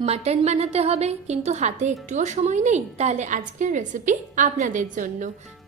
Mutton বানাতে হবে কিন্তু হাতে একটুও সময় নেই, তাহলে আজকের রেসিপি আপনাদের জন্য।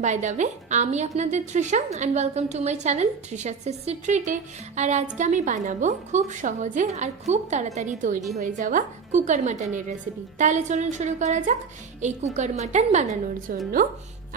বাই দ্য ওয়ে, আমি আপনাদের Trisha and welcome to my channel Trisha sister ট্রিটে। আর আজকে আমি বানাবো খুব সহজে আর খুব তাড়াতাড়ি তৈরি হয়ে যাওয়া কুকার মাটনের রেসিপি। তাহলে চলুন শুরু করা যাক। এই কুকার মাটন বানানোর জন্য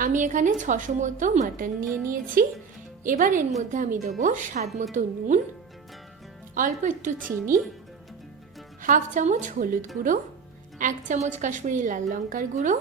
আমি এখানে 600 মতো মাটন নিয়ে নিয়েছি। এবার এর মধ্যে আমি দেবো স্বাদ মতো নুন, অল্প একটু চিনি, হাফ চামচ হলুদ গুঁড়ো, 1 চামচ কাশ্মীরি লাল লঙ্কার গুঁড়ো,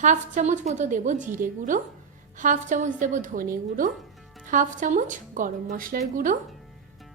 হাফ চামচ মতো দেব জিরে গুঁড়ো, হাফ চামচ দেব ধনে গুঁড়ো, হাফ চামচ গরম মশলার গুঁড়ো,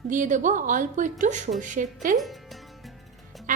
দিয়ে দেব অল্প একটু সর্ষের তেল,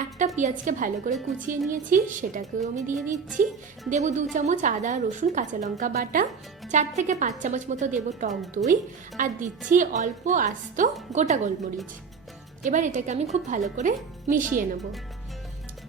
একটা পেঁয়াজকে ভালো করে কুচিয়ে নিয়েছি সেটাকেও আমি দিয়ে দিচ্ছি, দেব 2 চামচ আদা রসুন কাঁচা লঙ্কা বাটা, 4 থেকে 5 চামচ মতো দেব টক দই, আর দিচ্ছি অল্প আস্ত গোটা গোলমরিচ। এবার এটাকে আমি খুব ভালো করে মিশিয়ে নেব।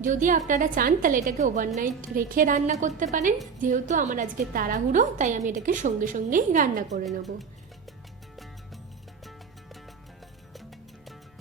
যদি আপনারা চান তাহলে এটাকে ওভারনাইট রেখে রান্না করতে পারেন, যেহেতু আমার আজকে তাড়াহুড়ো তাই আমি এটাকে সঙ্গে সঙ্গেই রান্না করে নেব।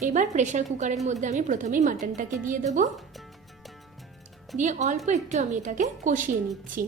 এবার প্রেসার কুকারের মধ্যে আমি প্রথমেই মাটনটাকে দিয়ে দেব, দিয়ে অল্প একটু আমি এটাকে কষিয়ে নিচ্ছি।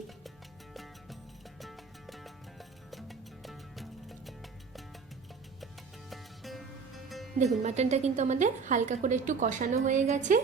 দেখুন মাটনটা কিন্তু আমাদের হালকা করে একটু কষানো হয়ে গেছে।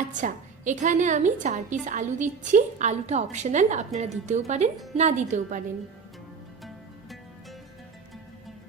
আচ্ছা, এখানে আমি 4 পিস আলু দিচ্ছি। আলুটা অপশনাল, আপনারা দিতেও পারেন না দিতেও পারেন।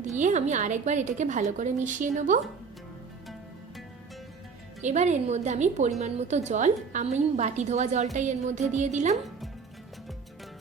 দিয়ে আমি আরেকবার এটাকে ভালো করে মিশিয়ে নেব। এবার এর মধ্যে আমি পরিমাণ মতো জল, আমি বাটি ধোয়া জলটাই এর মধ্যে দিয়ে দিলাম,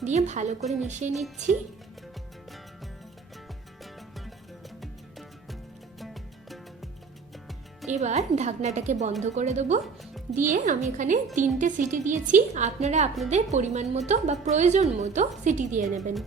দিয়ে ভালো করে মিশিয়ে নিচ্ছি। এবার ঢাকনাটাকে বন্ধ করে দেবো, দিয়ে আমি এখানে 3টে সিটি দিয়েছি। আপনারা আপনাদের পরিমাণ মতো বা প্রয়োজন মতো সিটি দিয়ে নেবেন।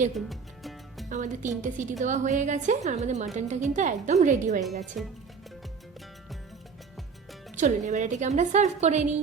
দেখুন আমাদের 3টে সিটি দেওয়া হয়ে গেছে আর আমাদের মাটনটা কিন্তু একদম রেডি হয়ে গেছে। চলুন এবার এটাকে আমরা সার্ভ করে নিই।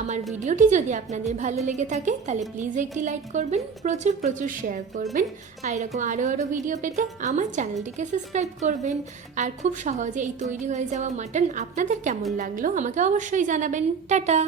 আমার ভিডিওটি যদি আপনাদের ভালো লেগে থাকে তাহলে প্লিজ একটি লাইক করবেন, প্রচুর প্রচুর শেয়ার করবেন, আর এরকম আরও ভিডিও পেতে আমার চ্যানেলটিকে সাবস্ক্রাইব করবেন। আর খুব সহজে এই তৈরি হয়ে যাওয়া মাটন আপনাদের কেমন লাগলো আমাকে অবশ্যই জানাবেন। টাটা।